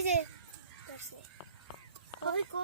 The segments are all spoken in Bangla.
এই যে কবি কো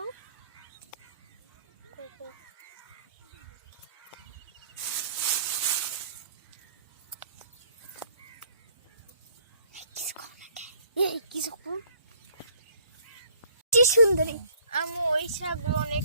কি সুন্দরী আম্মু ওই শাকগুলো অনেক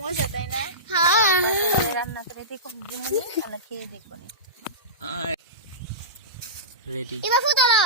মজা তাই না? হ্যাঁ রান্না করে দেখো দিমনি আমরা খেয়ে দেখব নি এবার ফুটলো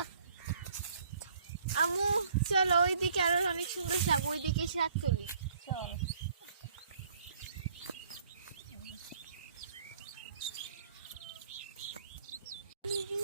আম্মু চলো ওইদিকে আরো অনেক সুন্দর শাক ওইদিকে শাক তুলি চল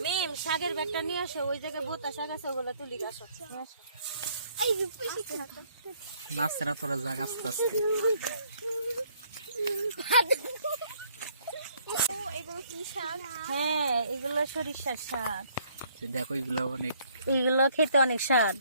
মিম শাকের ব্যাগটা নিয়ে আসো ওই জায়গায় বোতা শাক আছে ওগুলো তুলি গাছ নিয়ে আসো এই যে পিছে নাচরা তোরা জায়গা আস্তে আস্তে এগুলো কি শাক? হ্যাঁ এগুলো সরিষার শাক দেখো এগুলো অনেক এগুলো খেতে অনেক স্বাদ